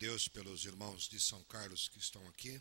Deus pelos irmãos de São Carlos que estão aqui,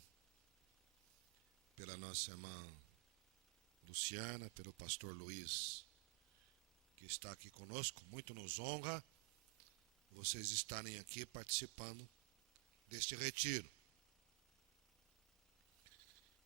pela nossa irmã Luciana, pelo pastor Luiz, que está aqui conosco. Muito nos honra vocês estarem aqui participando deste retiro.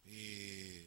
E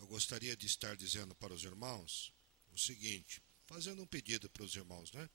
eu gostaria de estar dizendo para os irmãos o seguinte, fazendo um pedido para os irmãos, né?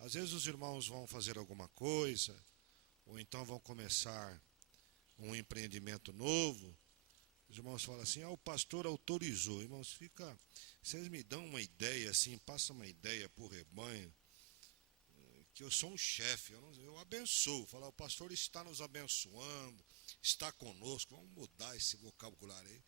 Às vezes os irmãos vão fazer alguma coisa, ou então vão começar um empreendimento novo. Os irmãos falam assim, o pastor autorizou. Irmãos, vocês me dão uma ideia assim, passam uma ideia para o rebanho, que eu sou um chefe, eu abençoo. Falar, o pastor está nos abençoando, está conosco. Vamos mudar esse vocabulário aí,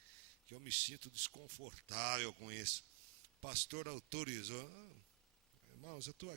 que eu me sinto desconfortável com isso. O pastor autorizou. Irmãos, eu estou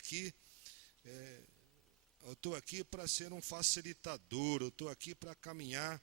aqui para ser um facilitador, eu estou aqui para caminhar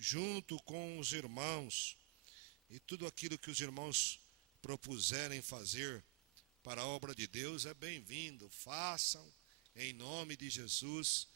junto com os irmãos, e tudo aquilo que os irmãos propuserem fazer para a obra de Deus é bem-vindo. Façam em nome de Jesus,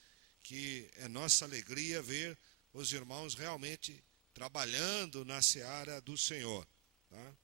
que é nossa alegria ver os irmãos realmente trabalhando na seara do Senhor, tá?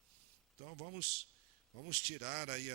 Então vamos tirar aí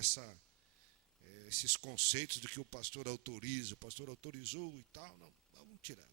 esses conceitos do que o pastor autoriza, o pastor autorizou e tal. Não, vamos tirar.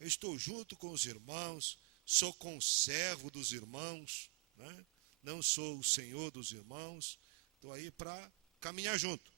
Eu estou junto com os irmãos, sou conservo dos irmãos, né? Não sou o senhor dos irmãos, estou aí para caminhar junto.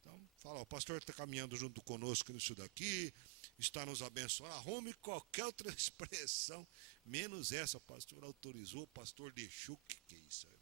Então, fala, o pastor está caminhando junto conosco nisso daqui, está nos abençoando. Arrume qualquer outra expressão, menos essa, o pastor autorizou, o pastor deixou, que é isso aí?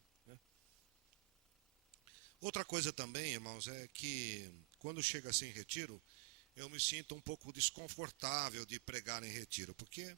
Outra coisa também, irmãos, é que quando chega assim em retiro, eu me sinto um pouco desconfortável de pregar em retiro, porque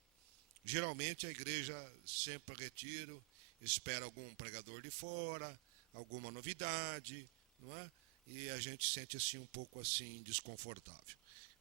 geralmente a igreja sempre retiro, espera algum pregador de fora, alguma novidade, não é? E a gente sente assim um pouco assim desconfortável.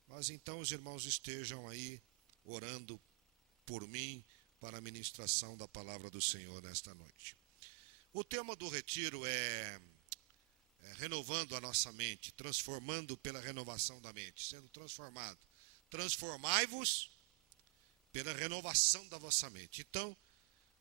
Mas então os irmãos estejam aí orando por mim para a ministração da palavra do Senhor nesta noite. O tema do retiro é renovando a nossa mente, transformando pela renovação da mente, sendo transformado. Transformai-vos pela renovação da vossa mente. Então,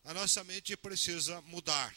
a nossa mente precisa mudar.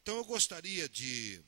Então, eu gostaria de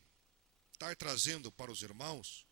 estar trazendo para os irmãos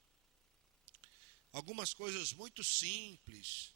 algumas coisas muito simples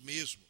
mesmo,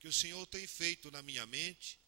que o Senhor tem feito na minha mente,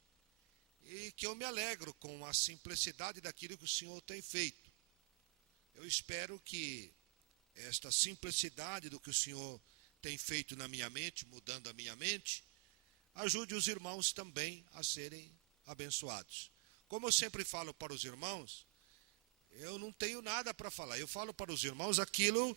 e que eu me alegro com a simplicidade daquilo que o Senhor tem feito. Eu espero que esta simplicidade do que o Senhor tem feito na minha mente, mudando a minha mente, ajude os irmãos também a serem abençoados. Como eu sempre falo para os irmãos, eu não tenho nada para falar, eu falo para os irmãos aquilo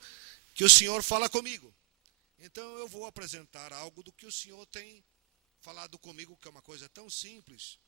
que o Senhor fala comigo. Então eu vou apresentar algo do que o Senhor tem falado comigo, que é uma coisa tão simples,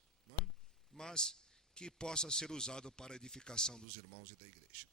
mas que possa ser usado para a edificação dos irmãos e da igreja.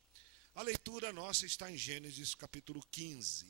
A leitura nossa está em Gênesis capítulo 15.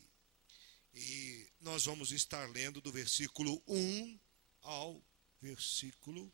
E nós vamos estar lendo do versículo 1 ao versículo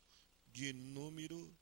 de número...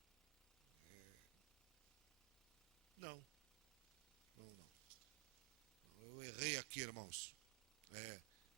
Não. Eu errei aqui, irmãos.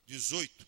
18.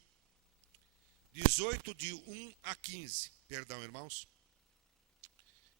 18 de 1 a 15. Perdão, irmãos.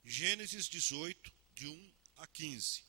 Gênesis 18, de 1 a 15.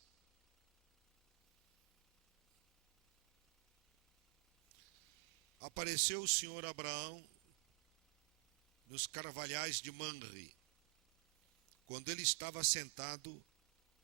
Apareceu o Senhor Abraão nos carvalhais de Mamre, quando ele estava sentado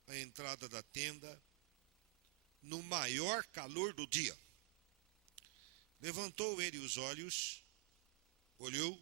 à entrada da tenda, no maior calor do dia. Levantou ele os olhos, olhou,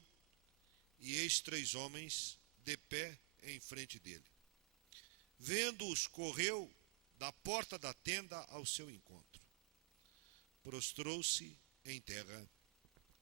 e eis 3 homens de pé em frente dele. Vendo-os, correu da porta da tenda ao seu encontro. Prostrou-se em terra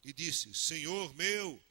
e disse, Senhor meu,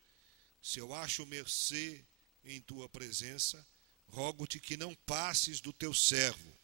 se eu acho mercê em tua presença, rogo-te que não passes do teu servo.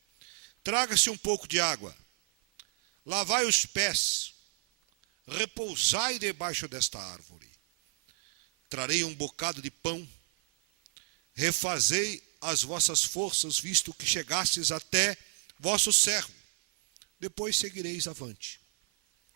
Traga-se um pouco de água, lavai os pés, repousai debaixo desta árvore. Trarei um bocado de pão, refazei as vossas forças, visto que chegastes até vosso servo. depois seguireis avante.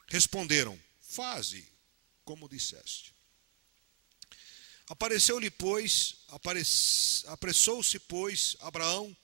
Responderam: faze como disseste. Apressou-se, pois, Abraão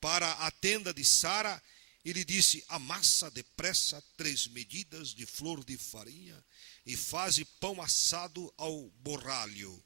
para a tenda de Sara e lhe disse: amassa depressa 3 medidas de flor de farinha e faze pão assado ao borralho.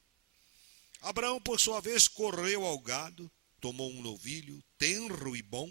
Abraão, por sua vez, correu ao gado, tomou um novilho, tenro e bom,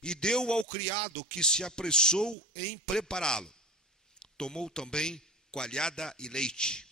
e deu ao criado, que se apressou em prepará-lo. Tomou também coalhada e leite,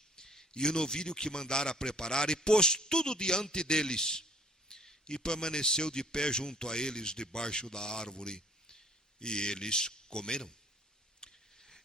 e o novilho que mandara preparar, e pôs tudo diante deles, e permaneceu de pé junto a eles, debaixo da árvore, e eles comeram.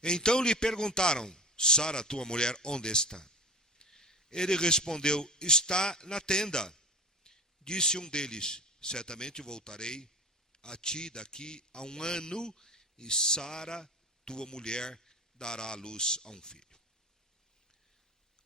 Então lhe perguntaram: Sara, tua mulher, onde está? Ele respondeu: está na tenda. Disse um deles: certamente voltarei a ti daqui a 1 ano, e Sara, tua mulher, dará à luz a um filho.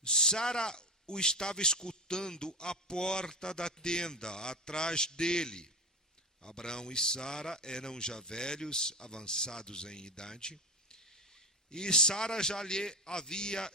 Sara o estava escutando à porta da tenda, atrás dele. Abraão e Sara eram já velhos, avançados em idade, e Sara já lhe havia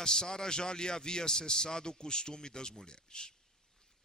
a Sara já lhe havia cessado o costume das mulheres.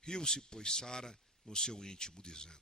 Riu-se, pois, Sara no seu íntimo, dizendo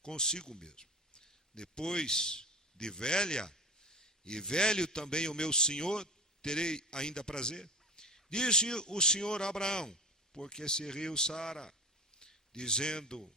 consigo mesmo: depois de velha, e velho também o meu senhor, terei ainda prazer? Disse o senhor a Abraão: porque se riu Sara, dizendo: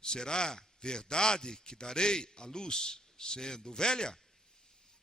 será verdade que darei à luz, sendo velha?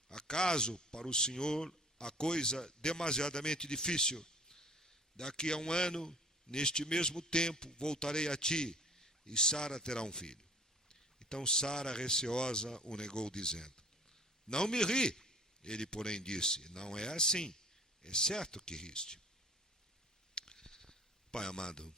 Acaso para o senhor a coisa demasiadamente difícil? Daqui a 1 ano, neste mesmo tempo, voltarei a ti, e Sara terá um filho. Então Sara, receosa, o negou, dizendo: não me ri. Ele, porém, disse: não é assim, é certo que riste. Pai amado,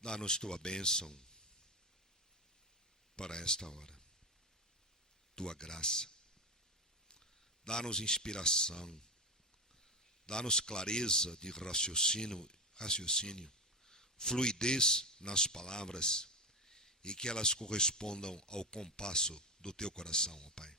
dá-nos tua bênção para esta hora, tua graça. Dá-nos inspiração, dá-nos clareza de raciocínio, fluidez nas palavras, e que elas correspondam ao compasso do teu coração, ó Pai.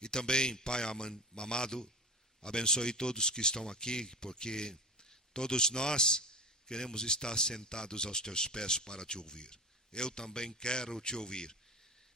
E também, Pai amado, abençoe todos que estão aqui, porque todos nós queremos estar sentados aos teus pés para te ouvir. Eu também quero te ouvir.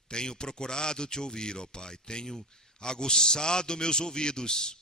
Tenho procurado te ouvir, ó Pai. Tenho aguçado meus ouvidos,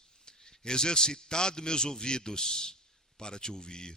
exercitado meus ouvidos para te ouvir.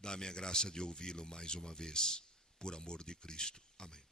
Dá-me a graça de ouvi-lo mais uma vez, por amor de Cristo. Amém.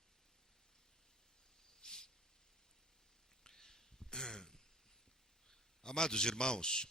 Amados irmãos,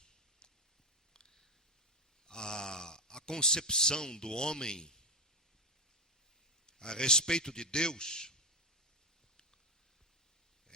a concepção do homem a respeito de Deus,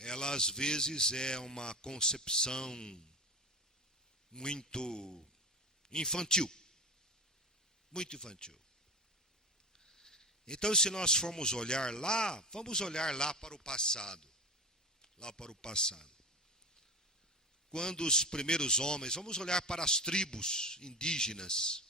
ela às vezes é uma concepção muito infantil. Muito infantil. Então, se nós formos olhar lá, vamos olhar lá para o passado. Lá para o passado. Quando os primeiros homens, vamos olhar para as tribos indígenas,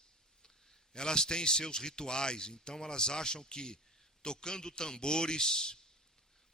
elas têm seus rituais, então elas acham que tocando tambores,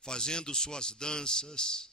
fazendo suas danças,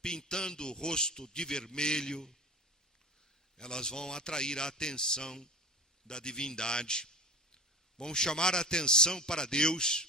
pintando o rosto de vermelho, elas vão atrair a atenção da divindade, vão chamar a atenção para Deus,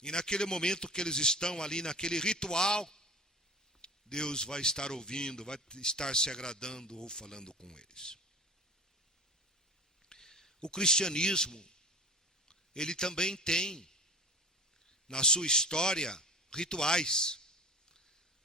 e naquele momento que eles estão ali naquele ritual, Deus vai estar ouvindo, vai estar se agradando ou falando com eles. O cristianismo, ele também tem na sua história rituais.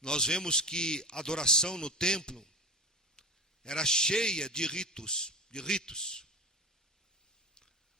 Nós vemos que a adoração no templo era cheia de ritos.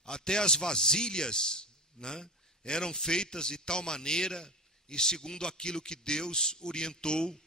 Até as vasilhas, né, eram feitas de tal maneira e segundo aquilo que Deus orientou.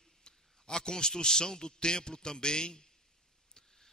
A construção do templo também.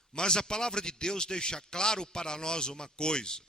Mas a palavra de Deus deixa claro para nós uma coisa: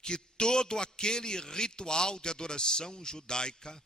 que todo aquele ritual de adoração judaica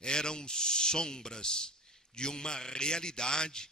eram sombras de uma realidade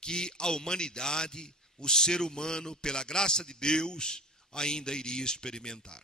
que a humanidade, o ser humano, pela graça de Deus, ainda iria experimentar.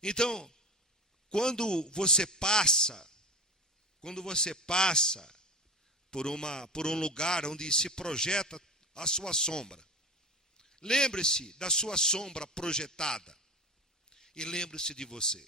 Então, quando você passa quando você passa por um lugar onde se projeta a sua sombra, lembre-se da sua sombra projetada e lembre-se de você.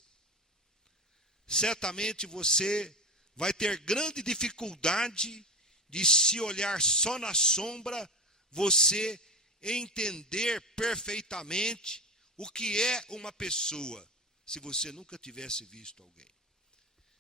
Certamente você vai ter grande dificuldade de se olhar só na sombra, você entender perfeitamente o que é uma pessoa, se você nunca tivesse visto alguém.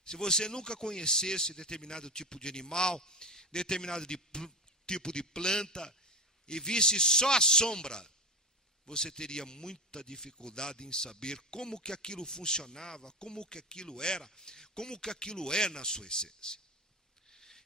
Se você nunca conhecesse determinado tipo de animal, determinado tipo de planta, e visse só a sombra, você teria muita dificuldade em saber como que aquilo funcionava, como que aquilo era, como que aquilo é na sua essência.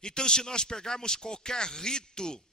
Então, se nós pegarmos qualquer rito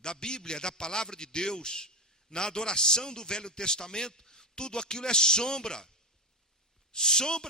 da Bíblia, da palavra de Deus, na adoração do Velho Testamento, tudo aquilo é sombra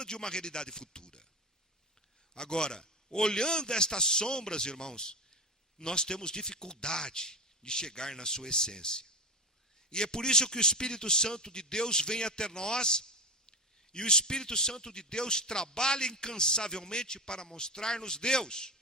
de uma realidade futura. Agora, olhando estas sombras, irmãos, nós temos dificuldade de chegar na sua essência. E é por isso que o Espírito Santo de Deus vem até nós, e o Espírito Santo de Deus trabalha incansavelmente para mostrar-nos Deus.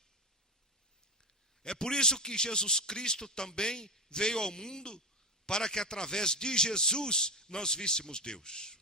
É por isso que Jesus Cristo também veio ao mundo, para que através de Jesus nós víssemos Deus.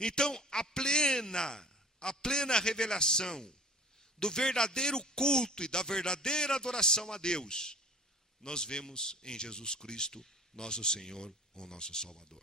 Então, a plena revelação do verdadeiro culto e da verdadeira adoração a Deus, nós vemos em Jesus Cristo, nosso Senhor ou nosso Salvador.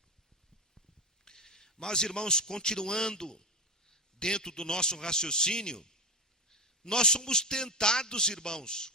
Mas, irmãos, continuando dentro do nosso raciocínio, nós somos tentados, irmãos,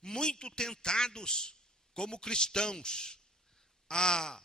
muito tentados, como cristãos, a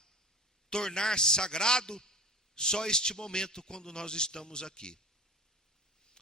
tornar sagrado só este momento quando nós estamos aqui.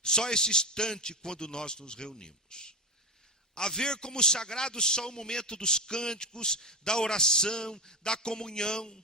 Só esse instante quando nós nos reunimos. A ver como sagrado só o momento dos cânticos, da oração, da comunhão.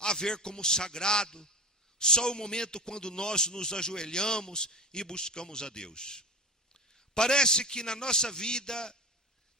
A ver como sagrado só o momento quando nós nos ajoelhamos e buscamos a Deus. Parece que na nossa vida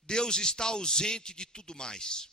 Deus está ausente de tudo mais.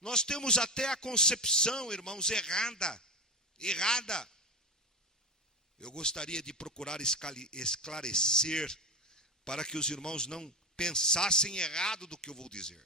Nós temos até a concepção, irmãos, errada. Eu gostaria de procurar esclarecer para que os irmãos não pensassem errado do que eu vou dizer.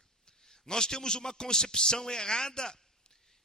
Nós temos uma concepção errada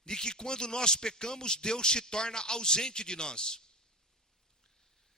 de que quando nós pecamos, Deus se torna ausente de nós.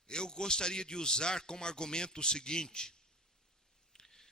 Eu gostaria de usar como argumento o seguinte: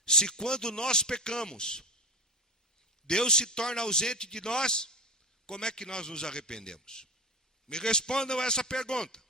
se quando nós pecamos, Deus se torna ausente de nós, como é que nós nos arrependemos? Me respondam essa pergunta.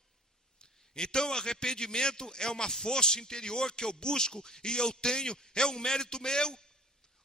Então, o arrependimento é uma força interior que eu busco e eu tenho, é um mérito meu?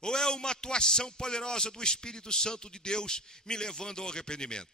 Ou é uma atuação poderosa do Espírito Santo de Deus me levando ao arrependimento?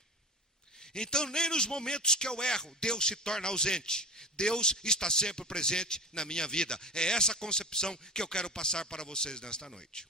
Então, nem nos momentos que eu erro, Deus se torna ausente. Deus está sempre presente na minha vida. É essa concepção que eu quero passar para vocês nesta noite.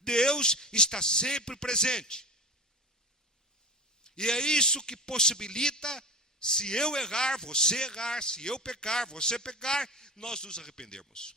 Deus está sempre presente. E é isso que possibilita, se eu errar, se eu pecar, você pecar, nós nos arrependermos.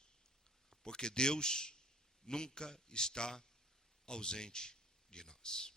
Porque Deus nunca está ausente de nós.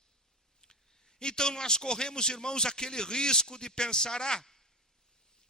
Então nós corremos, irmãos, aquele risco de pensar,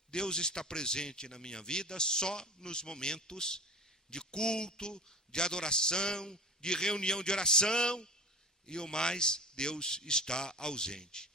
Deus está presente na minha vida só nos momentos de culto, de adoração, de reunião de oração, e o mais, Deus está ausente.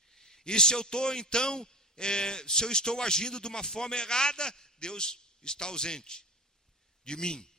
E se eu estou, então, se eu estou agindo de uma forma errada, Deus está ausente de mim.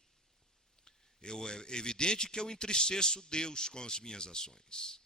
É evidente que eu entristeço Deus com as minhas ações.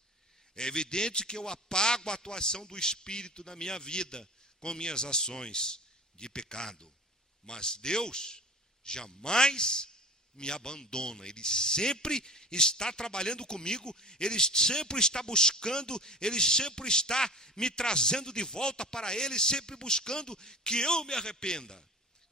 É evidente que eu apago a atuação do Espírito na minha vida com minhas ações de pecado. Mas Deus jamais me abandona. Ele sempre está trabalhando comigo, Ele sempre está buscando, Ele sempre está me trazendo de volta para Ele, sempre buscando que eu me arrependa,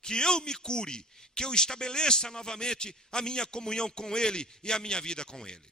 que eu me cure, que eu estabeleça novamente a minha comunhão com Ele e a minha vida com Ele.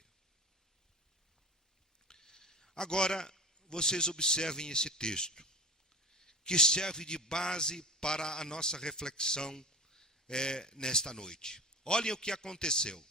Agora, vocês observem esse texto, que serve de base para a nossa reflexão nesta noite. Olhem o que aconteceu.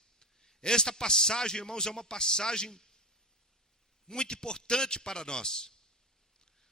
Esta passagem, irmãos, é uma passagem muito importante para nós.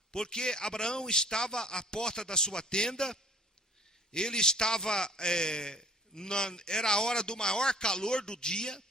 Porque Abraão estava à porta da sua tenda ele estava, era a hora do maior calor do dia,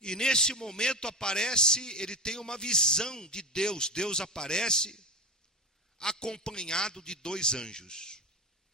e nesse momento aparece, ele tem uma visão de Deus. Deus aparece acompanhado de 2 anjos.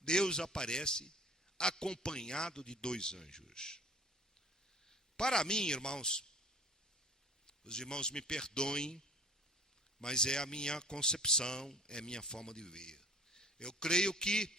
Deus aparece acompanhado de 2 anjos. Para mim, irmãos, os irmãos me perdoem, mas é a minha concepção, é a minha forma de ver. Eu creio que,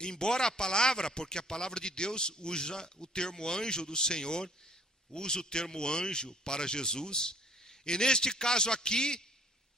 embora a palavra, porque a palavra de Deus usa o termo anjo do Senhor, usa o termo anjo para Jesus, e neste caso aqui,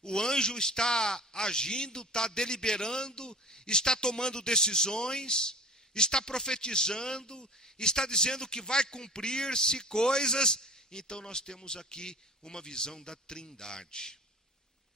o anjo está agindo, está deliberando, está tomando decisões, está profetizando, está dizendo que vai cumprir-se coisas. Então nós temos aqui uma visão da Trindade.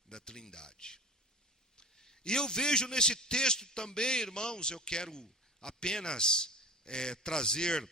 Da Trindade. E eu vejo nesse texto também, irmãos, eu quero apenas trazer,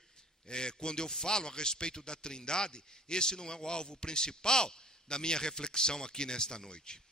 quando eu falo a respeito da Trindade, esse não é o alvo principal da minha reflexão aqui nesta noite.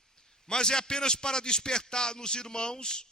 Mas é apenas para despertar nos irmãos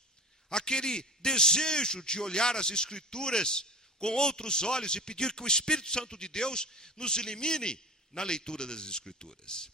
aquele desejo de olhar as Escrituras com outros olhos e pedir que o Espírito Santo de Deus nos ilumine na leitura das Escrituras.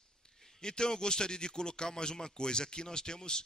Então eu gostaria de colocar mais uma coisa. Aqui nós temos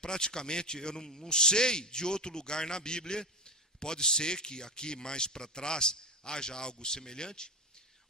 praticamente, eu não sei de outro lugar na Bíblia, pode ser que aqui mais para trás haja algo semelhante,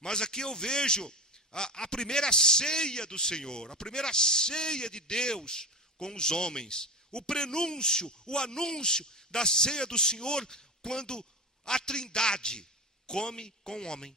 mas aqui eu vejo a primeira ceia do Senhor, a primeira ceia de Deus com os homens, o prenúncio, o anúncio da ceia do Senhor, quando a Trindade come com o homem,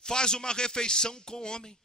faz uma refeição com o homem.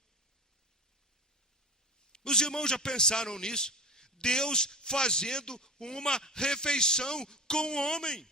Os irmãos já pensaram nisso? Deus fazendo uma refeição com o homem.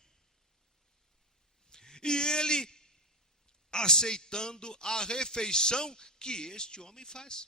E ele aceitando a refeição que este homem faz.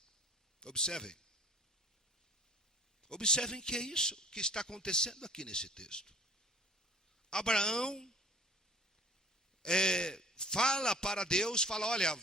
Observem. Observem que é isso que está acontecendo aqui nesse texto. Abraão fala para Deus, fala, olha,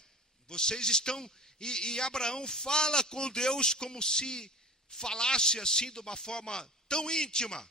vocês estão... E Abraão fala com Deus como se falasse assim de uma forma tão íntima.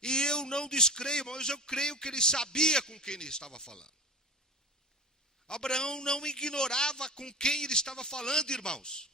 E eu não descreio, mas eu creio que ele sabia com quem ele estava falando. Abraão não ignorava com quem ele estava falando, irmãos.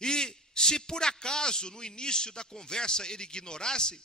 E se por acaso no início da conversa ele ignorasse,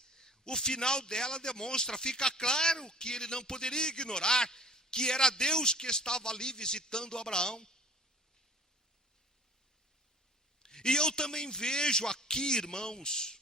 o final dela demonstra, fica claro que ele não poderia ignorar que era Deus que estava ali visitando Abraão. E eu também vejo aqui, irmãos,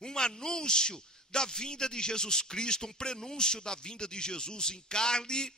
um anúncio da vinda de Jesus Cristo, um prenúncio da vinda de Jesus em carne,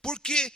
porque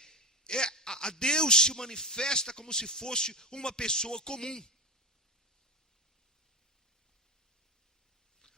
a Deus se manifesta como se fosse uma pessoa comum.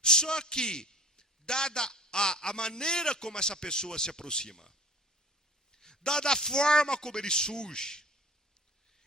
Só que, dada a maneira como essa pessoa se aproxima, dada a forma como ele surge,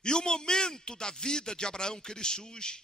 e o momento da vida de Abraão que ele surge,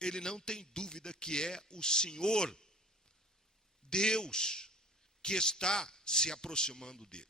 ele não tem dúvida que é o Senhor, Deus, que está se aproximando dele.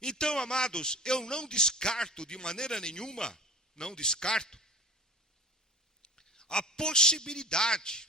Então, amados, eu não descarto de maneira nenhuma, não descarto a possibilidade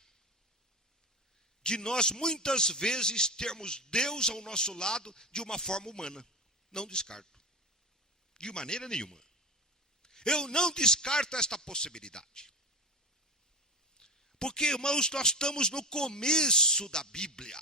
de nós muitas vezes termos Deus ao nosso lado de uma forma humana. Não descarto. De maneira nenhuma. Eu não descarto esta possibilidade. Porque, irmãos, nós estamos no começo da Bíblia.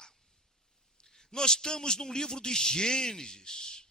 Nós estamos no livro de Gênesis.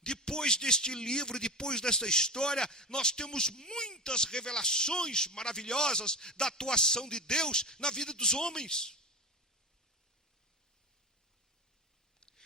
Depois deste livro, depois desta história, nós temos muitas revelações maravilhosas da atuação de Deus na vida dos homens.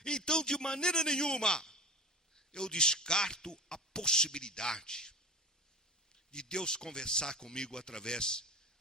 Então, de maneira nenhuma, eu descarto a possibilidade de Deus conversar comigo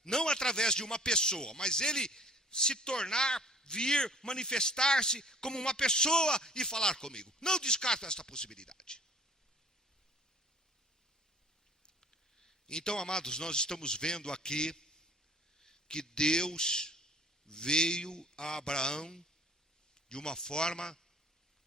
não através de uma pessoa, mas Ele se tornar, vir, manifestar-se como uma pessoa e falar comigo. Não descarto esta possibilidade. Então, amados, nós estamos vendo aqui que Deus veio a Abraão de uma forma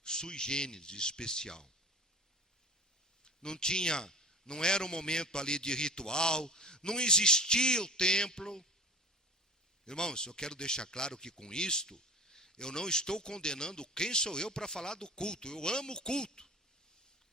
sui generis, especial. Não tinha não era um momento ali de ritual, não existia o templo. Irmãos, eu quero deixar claro que com isto, eu não estou condenando quem sou eu para falar do culto. Eu amo o culto.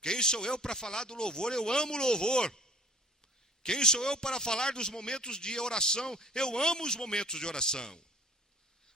Quem sou eu para falar do louvor? Eu amo o louvor. Quem sou eu para falar dos momentos de oração? Eu amo os momentos de oração.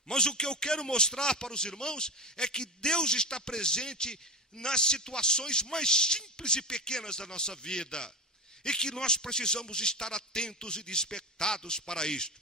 Mas o que eu quero mostrar para os irmãos é que Deus está presente nas situações mais simples e pequenas da nossa vida. E que nós precisamos estar atentos e despertados para isto.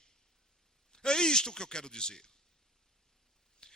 É isto que eu quero dizer.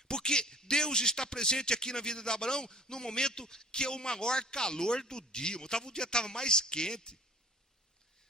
Porque Deus está presente aqui na vida de Abraão no momento que é o maior calor do dia. O dia estava mais quente.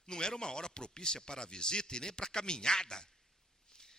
Não era uma hora propícia para a visita e nem para a caminhada.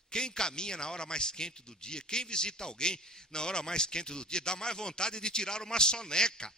Quem caminha na hora mais quente do dia, quem visita alguém na hora mais quente do dia, dá mais vontade de tirar uma soneca.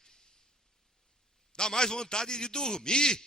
Dá mais vontade de dormir.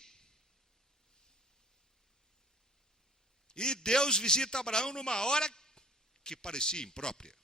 E Deus visita Abraão numa hora que parecia imprópria.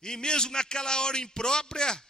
E mesmo naquela hora imprópria,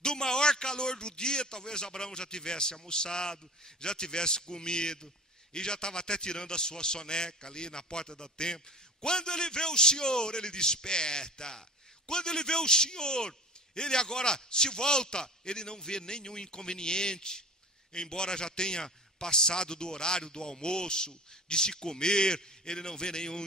do maior calor do dia, talvez Abraão já tivesse almoçado, já tivesse comido, e já estava até tirando a sua soneca ali na porta do templo. Quando ele vê o Senhor, ele desperta. Quando ele vê o Senhor, ele agora se volta, ele não vê nenhum inconveniente, embora já tenha passado do horário do almoço, de se comer, ele não vê nenhum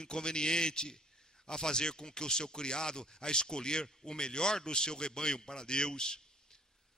inconveniente a fazer com que o seu criado, a escolher o melhor do seu rebanho para Deus,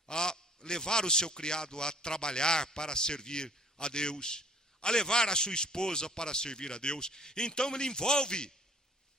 a levar o seu criado a trabalhar para servir a Deus, a levar a sua esposa para servir a Deus. Então ele envolve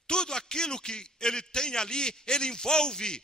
tudo aquilo que ele tem ali, ele envolve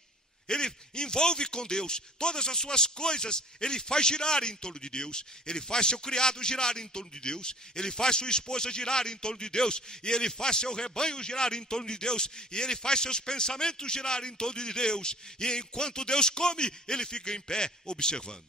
com Deus. Todas as suas coisas, ele faz girar em torno de Deus. Ele faz seu criado girar em torno de Deus. Ele faz sua esposa girar em torno de Deus. E ele faz seu rebanho girar em torno de Deus. E ele faz seus pensamentos girar em torno de Deus. E enquanto Deus come, ele fica em pé, observando.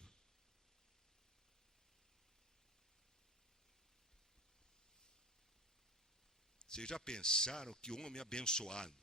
Vocês já pensaram que homem abençoado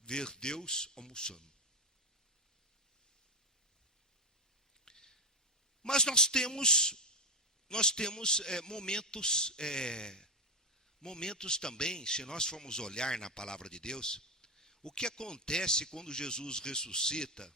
ver Deus almoçando? Mas nós temos momentos também, se nós formos olhar na palavra de Deus, o que acontece quando Jesus ressuscita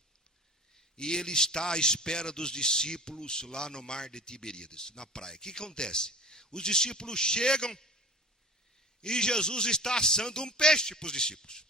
e ele está à espera dos discípulos lá no mar de Tiberíades, na praia. O que acontece? Os discípulos chegam e Jesus está assando um peixe para os discípulos.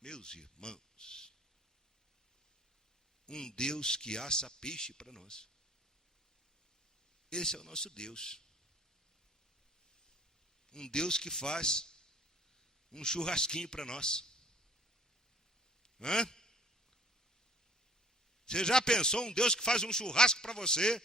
Meus irmãos, um Deus que assa peixe para nós. Esse é o nosso Deus. Um Deus que faz um churrasquinho para nós. Hã? Você já pensou um Deus que faz um churrasco para você?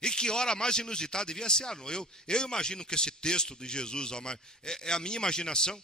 E que hora mais inusitada, devia ser a noite. Eu imagino que esse texto de Jesus, é a minha imaginação.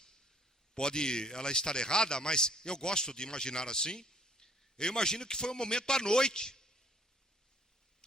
Pode ela estar errada, mas eu gosto de imaginar assim. Eu imagino que foi um momento à noite.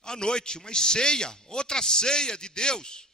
À noite, uma ceia, outra ceia de Deus.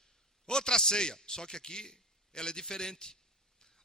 Outra ceia. Só que aqui ela é diferente.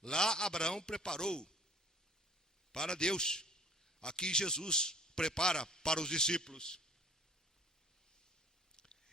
Lá Abraão preparou para Deus. Aqui Jesus prepara para os discípulos.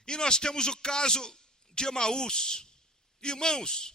E nós temos o caso de Emaús. Irmãos,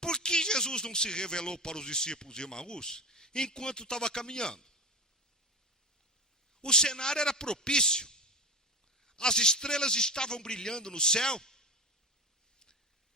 por que Jesus não se revelou para os discípulos de Emaús enquanto estava caminhando? O cenário era propício. As estrelas estavam brilhando no céu.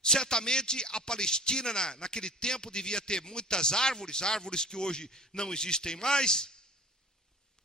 Certamente a Palestina naquele tempo devia ter muitas árvores que hoje não existem mais.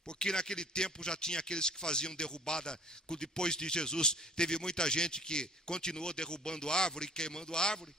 Porque naquele tempo já tinha aqueles que faziam derrubada, depois de Jesus, teve muita gente que continuou derrubando árvore, queimando árvore.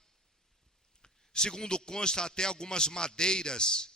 Segundo consta, até algumas madeiras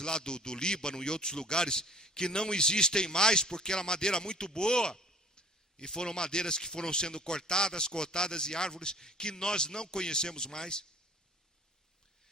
lá do Líbano e outros lugares, que não existem mais, porque era madeira muito boa. E foram madeiras que foram sendo cortadas e árvores que nós não conhecemos mais.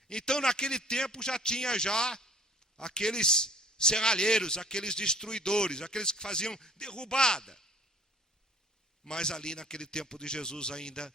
Então, naquele tempo, já tinha aqueles serralheiros, aqueles destruidores, aqueles que faziam derrubada. Mas ali naquele tempo de Jesus ainda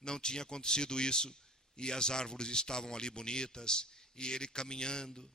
não tinha acontecido isso, e as árvores estavam ali bonitas, e ele caminhando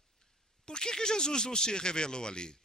Por que Jesus não se revelou ali?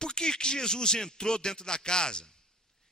Por que Jesus entrou dentro da casa?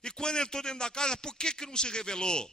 E quando entrou dentro da casa, por que não se revelou?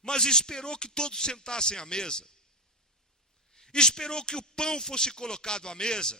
Mas esperou que todos sentassem à mesa. Esperou que o pão fosse colocado à mesa.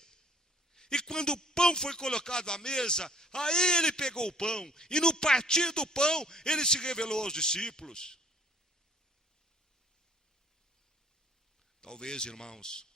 E quando o pão foi colocado à mesa, aí ele pegou o pão. E no partir do pão, ele se revelou aos discípulos. Talvez, irmãos,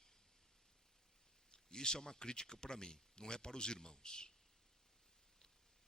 isso é uma crítica para mim, não é para os irmãos.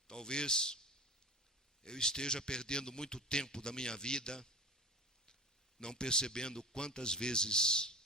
Talvez eu esteja perdendo muito tempo da minha vida, não percebendo quantas vezes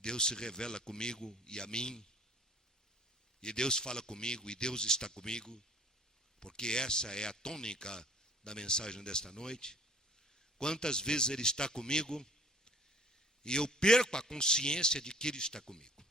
Deus se revela comigo e a mim, e Deus fala comigo e Deus está comigo, porque essa é a tônica da mensagem desta noite. Quantas vezes Ele está comigo e eu perco a consciência de que Ele está comigo.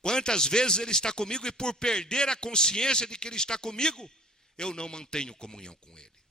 Quantas vezes Ele está comigo e por perder a consciência de que Ele está comigo, eu não mantenho comunhão com Ele.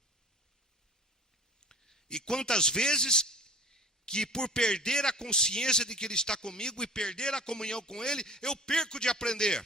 E quantas vezes que por perder a consciência de que Ele está comigo e perder a comunhão com Ele, eu perco de aprender.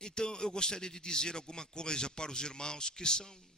Então eu gostaria de dizer alguma coisa para os irmãos que são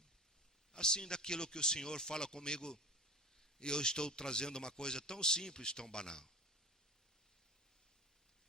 assim daquilo que o Senhor fala comigo. E eu estou trazendo uma coisa tão simples, tão banal.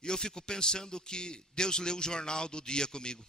E eu fico pensando que Deus lê o jornal do dia comigo.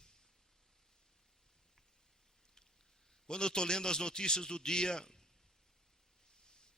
Quando eu estou lendo as notícias do dia,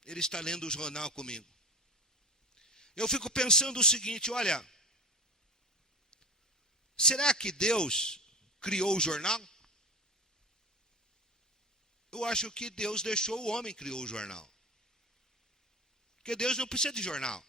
Ele está lendo o jornal comigo. Eu fico pensando o seguinte, olha, será que Deus criou o jornal? Eu acho que Deus deixou o homem criou o jornal. Porque Deus não precisa de jornal.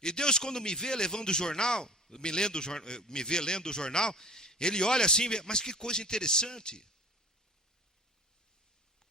E Deus, quando me vê levando o jornal, me vê lendo o jornal, Ele olha assim, mas que coisa interessante.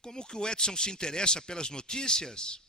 Como que o Edson se interessa pelas notícias?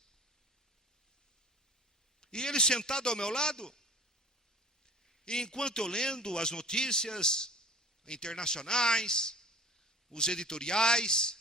E ele sentado ao meu lado, e enquanto eu lendo as notícias internacionais, os editoriais,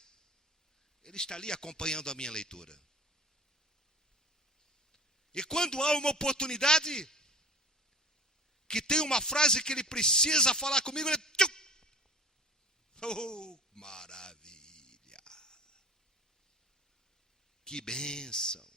ele está ali acompanhando a minha leitura. E quando há uma oportunidade, que tem uma frase que ele precisa falar comigo, ele... Oh, maravilha! Que bênção!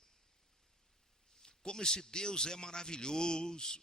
Como esse Deus é maravilhoso!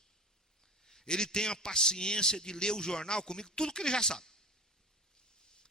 Ele tem a paciência de ler o jornal comigo, tudo que ele já sabe.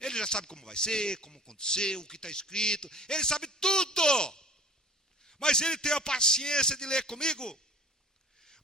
Ele já sabe como vai ser, como aconteceu, o que está escrito, ele sabe tudo! Mas ele tem a paciência de ler comigo,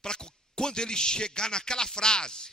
para quando ele chegar naquela frase,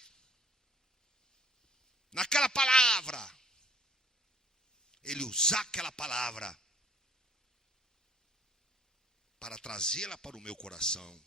naquela palavra, ele usar aquela palavra para trazê-la para o meu coração,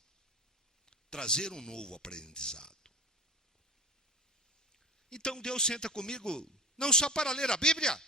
trazer um novo aprendizado. Então Deus senta comigo, não só para ler a Bíblia,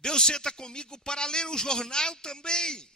Deus senta comigo para ler o jornal também.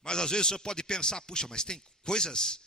Mas às vezes você pode pensar, puxa, mas tem coisas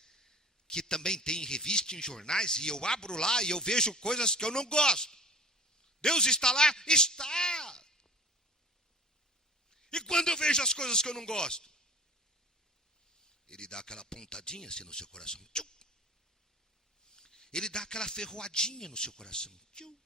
que também tem em revista, em jornais, e eu abro lá e eu vejo coisas que eu não gosto. Deus está lá? Está. E quando eu vejo as coisas que eu não gosto? Ele dá aquela pontadinha assim no seu coração. Tchum. Ele dá aquela ferroadinha no seu coração. Tchum.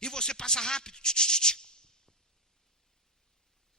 E você passa rápido.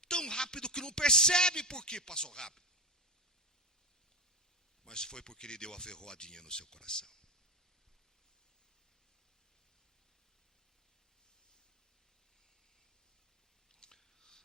Tão rápido que não percebe por que passou rápido. Mas foi porque ele deu a ferroadinha no seu coração.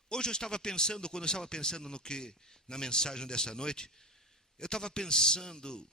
Hoje eu estava pensando, quando eu estava pensando na mensagem dessa noite, eu estava pensando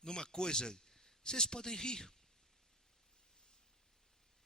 numa coisa, vocês podem rir,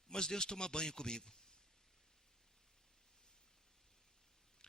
mas Deus toma banho comigo.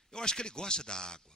Eu acho que Ele gosta da água.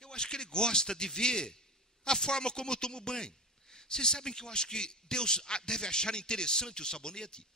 Eu acho que Ele gosta de ver a forma como eu tomo banho. Vocês sabem que eu acho que Deus deve achar interessante o sabonete?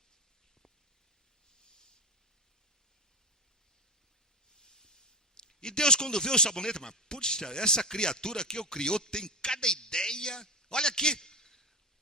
E Deus, quando vê o sabonete, mas, puxa, essa criatura que eu criou tem cada ideia. Olha aqui,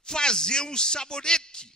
fazer um sabonete.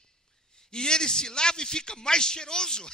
E ele se lava e fica mais cheiroso.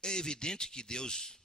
É evidente que Deus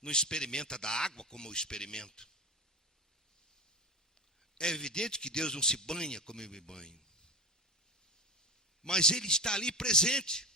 não experimenta da água como eu experimento. É evidente que Deus não se banha como eu me banho. Mas Ele está ali presente.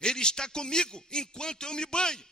Ele está comigo enquanto eu me banho.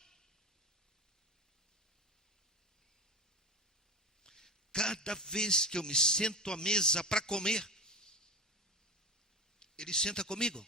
Cada vez que eu me sento à mesa para comer, Ele senta comigo.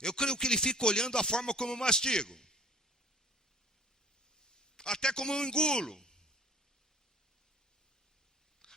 Eu creio que Ele fica olhando a forma como eu mastigo. Até como eu engulo.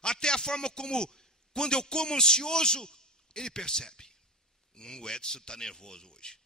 Até a forma como, quando eu como ansioso, Ele percebe. O Edson está nervoso hoje.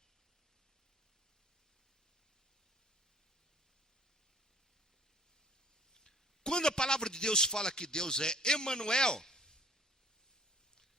Quando a palavra de Deus fala que Deus é Emanuel,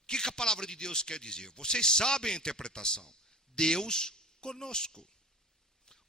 o que a palavra de Deus quer dizer? Vocês sabem a interpretação. Deus conosco.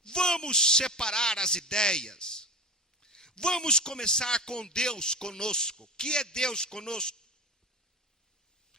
Vamos separar as ideias. Vamos começar com Deus conosco. O que é Deus conosco?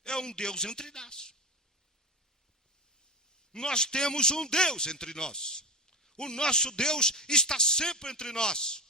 É um Deus entre nós. Nós temos um Deus entre nós. O nosso Deus está sempre entre nós.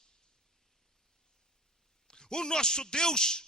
O nosso Deus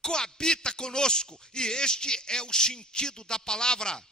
coabita conosco. E este é o sentido da palavra.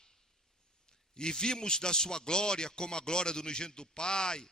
E vimos da sua glória como a glória do unigênito do Pai.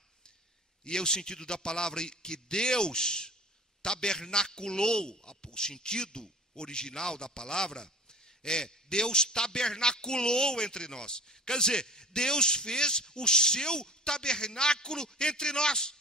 E é o sentido da palavra que Deus tabernaculou. O sentido original da palavra é Deus tabernaculou entre nós. Quer dizer, Deus fez o seu tabernáculo entre nós.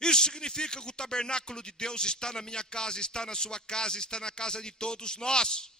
Isso significa que o tabernáculo de Deus está na minha casa, está na sua casa, está na casa de todos nós.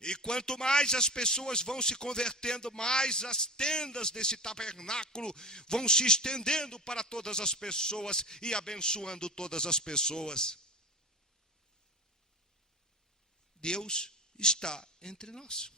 E quanto mais as pessoas vão se convertendo, mais as tendas desse tabernáculo vão se estendendo para todas as pessoas e abençoando todas as pessoas. Deus está entre nós.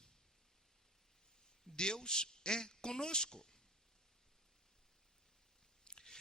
Deus é conosco.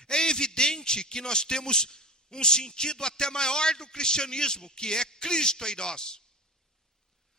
É evidente que nós temos um sentido até maior do cristianismo, que é Cristo em nós.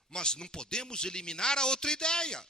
Mas não podemos eliminar a outra ideia.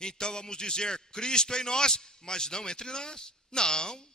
Então vamos dizer Cristo em nós, mas não entre nós. Não.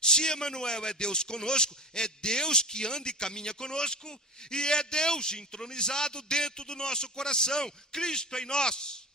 Se Emanuel é Deus conosco, é Deus que anda e caminha conosco, e é Deus entronizado dentro do nosso coração, Cristo em nós.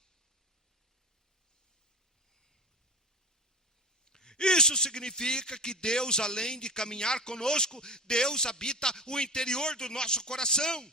Isso significa que Deus, além de caminhar conosco, Deus habita o interior do nosso coração.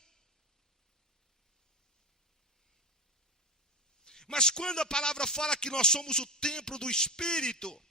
Mas quando a palavra fala que nós somos o templo do Espírito,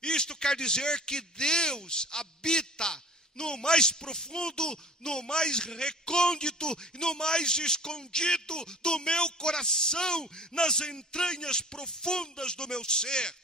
isto quer dizer que Deus habita no mais profundo, no mais recôndito, no mais escondido do meu coração, nas entranhas profundas do meu ser.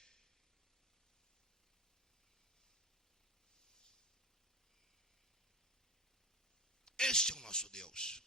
Este é o nosso Deus.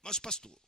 Mas, pastor,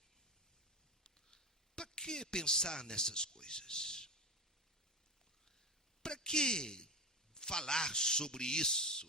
para que pensar nessas coisas? Para que falar sobre isso?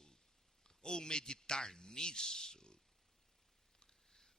Ou meditar nisso?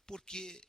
Porque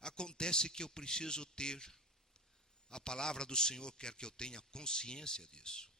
acontece que eu preciso ter, a palavra do Senhor quer que eu tenha consciência disso.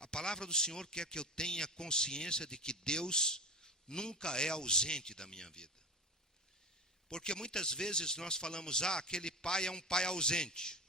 A palavra do Senhor quer que eu tenha consciência de que Deus nunca é ausente da minha vida. Porque muitas vezes nós falamos, aquele pai é um pai ausente.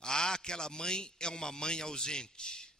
Aquela mãe é uma mãe ausente.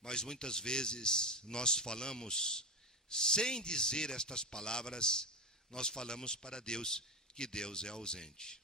Mas muitas vezes nós falamos, sem dizer estas palavras, nós falamos para Deus que Deus é ausente.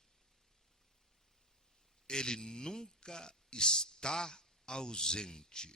Ele nunca está ausente.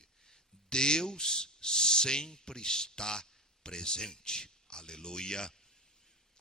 Deus sempre está presente. Aleluia.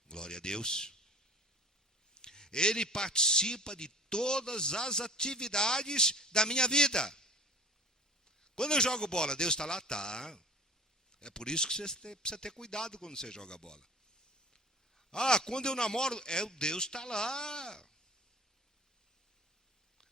Glória a Deus. Ele participa de todas as atividades da minha vida. Quando eu jogo bola, Deus está lá? Tá. É por isso que você precisa ter cuidado quando você joga bola. Ah, quando eu namoro, Deus está lá.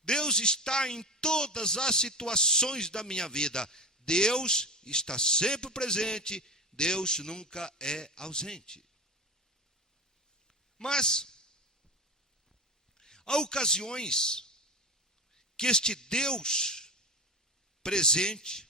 Deus está em todas as situações da minha vida. Deus está sempre presente. Deus nunca é ausente. Mas há ocasiões que este Deus presente,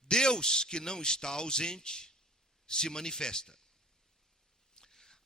Deus que não está ausente, se manifesta.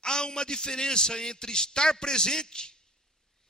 Há uma diferença entre estar presente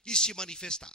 e se manifestar.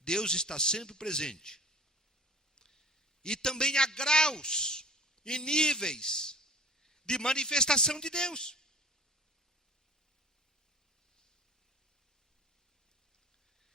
Deus está sempre presente. E também há graus e níveis de manifestação de Deus.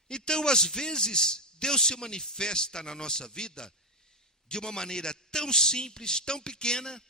Então, às vezes, Deus se manifesta na nossa vida de uma maneira tão simples, tão pequena,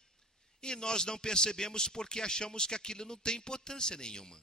e nós não percebemos porque achamos que aquilo não tem importância nenhuma.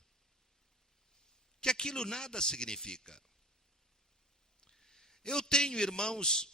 Que aquilo nada significa. Eu tenho, irmãos,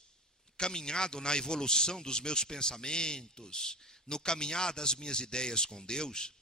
caminhado na evolução dos meus pensamentos, no caminhar das minhas ideias com Deus.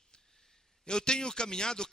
Eu tenho caminhado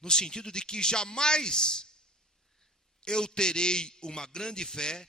no sentido de que jamais eu terei uma grande fé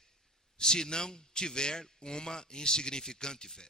se não tiver uma insignificante fé.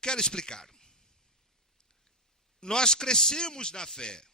Quero explicar. Nós crescemos na fé.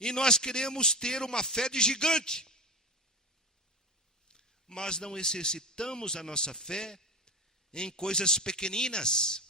E nós queremos ter uma fé de gigante. Mas não exercitamos a nossa fé em coisas pequeninas,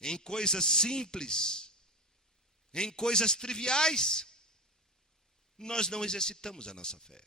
em coisas simples, em coisas triviais. Nós não exercitamos a nossa fé.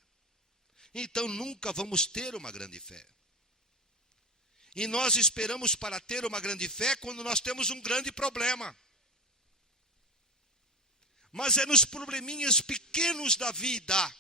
Então nunca vamos ter uma grande fé. E nós esperamos para ter uma grande fé quando nós temos um grande problema. Mas é nos probleminhas pequenos da vida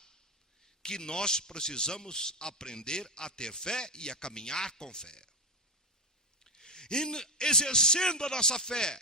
que nós precisamos aprender a ter fé e a caminhar com fé. E exercendo a nossa fé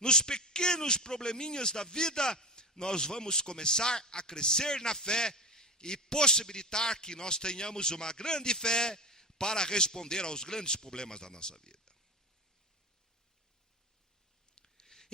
nos pequenos probleminhas da vida, nós vamos começar a crescer na fé e possibilitar que nós tenhamos uma grande fé para responder aos grandes problemas da nossa vida.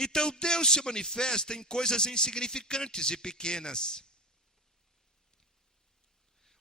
Então Deus se manifesta em coisas insignificantes e pequenas.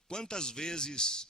Quantas vezes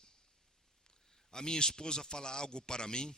a minha esposa fala algo para mim,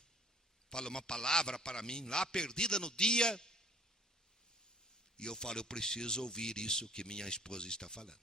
fala uma palavra para mim, lá perdida no dia, e eu falo, eu preciso ouvir isso que minha esposa está falando.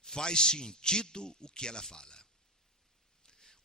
Faz sentido o que ela fala.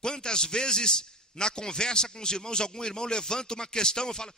Quantas vezes na conversa com os irmãos, algum irmão levanta uma questão e fala,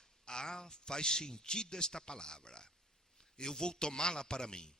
faz sentido esta palavra. Eu vou tomá-la para mim.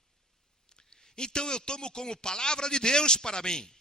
Então eu tomo como palavra de Deus para mim.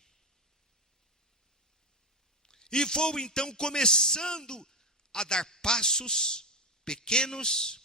E vou então começando a dar passos pequenos,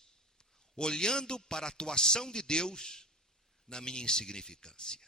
olhando para a atuação de Deus na minha insignificância.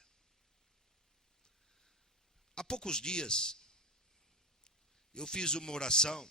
Há poucos dias, eu fiz uma oração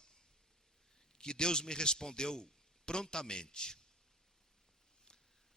que Deus me respondeu prontamente.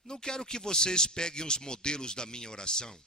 Não quero que vocês peguem os modelos da minha oração,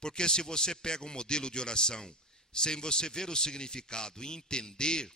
porque se você pega um modelo de oração sem você ver o significado e entender,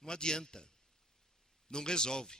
não adianta, não resolve.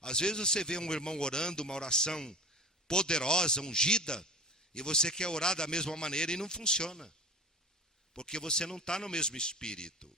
Às vezes você vê um irmão orando uma oração poderosa, ungida, e você quer orar da mesma maneira e não funciona, porque você não está no mesmo espírito.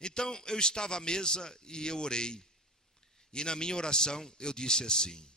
Então, eu estava à mesa e eu orei. E na minha oração eu disse assim.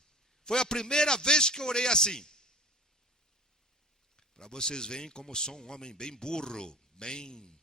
Foi a primeira vez que eu orei assim. Para vocês verem como sou um homem bem burro, bem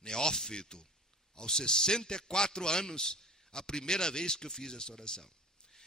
neófito. Aos 64 anos, a primeira vez que eu fiz essa oração.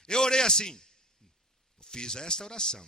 Eu orei assim. Eu fiz esta oração,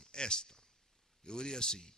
Eu orei assim.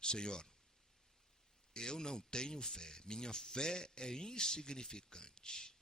Senhor, eu não tenho fé. Minha fé é insignificante.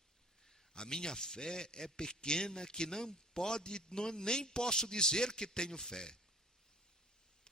A minha fé é pequena que nem posso dizer que tenho fé.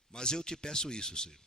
Mas eu te peço isso, Senhor.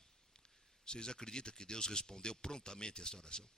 Vocês acreditam que Deus respondeu prontamente esta oração?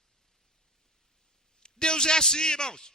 Deus é assim, irmãos.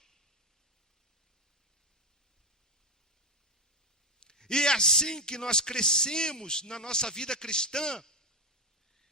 E é assim que nós crescemos na nossa vida cristã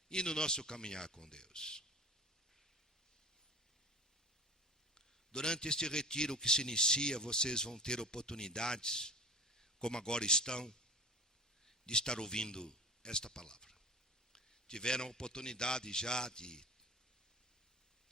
e no nosso caminhar com Deus. Durante este retiro que se inicia, vocês vão ter oportunidades, como agora estão, de estar ouvindo esta palavra. Tiveram oportunidade já de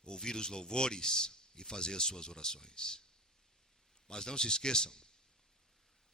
ouvir os louvores e fazer as suas orações. Mas não se esqueçam,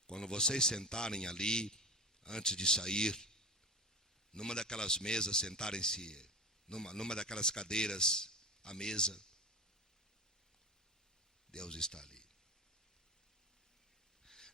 quando vocês sentarem ali, antes de sair, numa daquelas mesas, sentarem-se, numa daquelas cadeiras, à mesa, Deus está ali.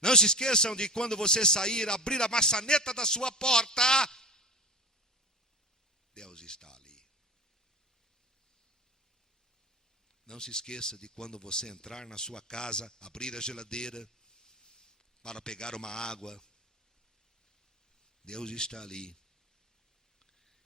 Não se esqueçam de quando você sair, abrir a maçaneta da sua porta, Deus está ali. Não se esqueça de quando você entrar na sua casa, abrir a geladeira para pegar uma água, Deus está ali.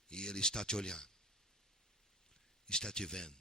E Ele está te olhando, está te vendo,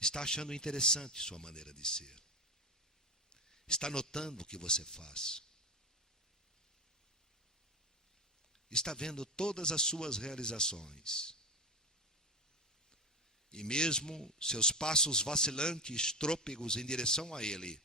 está achando interessante sua maneira de ser, está notando o que você faz, está vendo todas as suas realizações, e mesmo seus passos vacilantes, trôpegos em direção a Ele,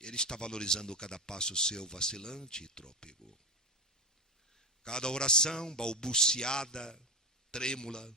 Ele está valorizando cada passo seu vacilante e trôpego. Cada oração balbuciada, trêmula,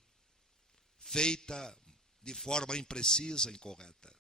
feita de forma imprecisa, incorreta,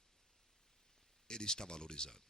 Ele está valorizando.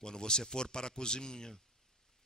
Quando você for para a cozinha,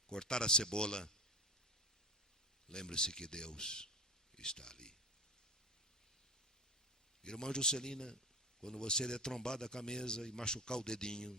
cortar a cebola, lembre-se que Deus está ali. Irmã Juscelina, quando você der trombada com a mesa e machucar o dedinho,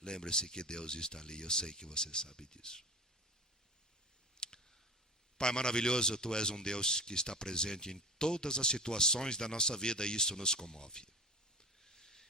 lembre-se que Deus está ali. Eu sei que você sabe disso. Pai maravilhoso, Tu és um Deus que está presente em todas as situações da nossa vida e isso nos comove.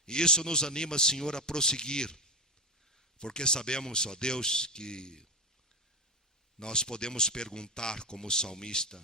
E isso nos anima, Senhor, a prosseguir, porque sabemos, ó Deus, que nós podemos perguntar como salmista,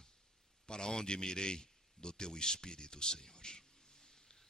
para onde me irei do Teu Espírito, Senhor?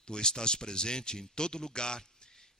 Tu estás presente em todo lugar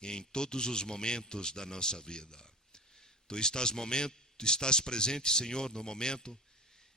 e em todos os momentos da nossa vida. Tu estás presente, Senhor, no momento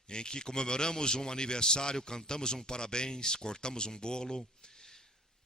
em que comemoramos um aniversário, cantamos um parabéns, cortamos um bolo.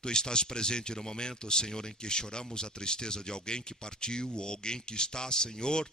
Tu estás presente no momento, Senhor, em que choramos a tristeza de alguém que partiu, ou alguém que está, Senhor,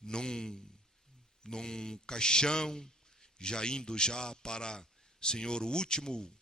num caixão, já indo já para, Senhor, o último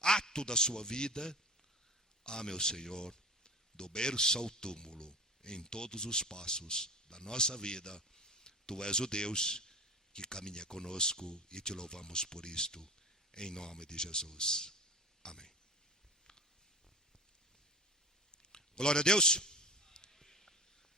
ato da sua vida. Ah, meu Senhor, do berço ao túmulo, em todos os passos da nossa vida, Tu és o Deus que caminha conosco e Te louvamos por isto, em nome de Jesus. Amém. Glória a Deus.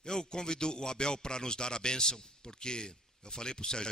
Eu convido o Abel para nos dar a bênção, porque eu falei para o Sérgio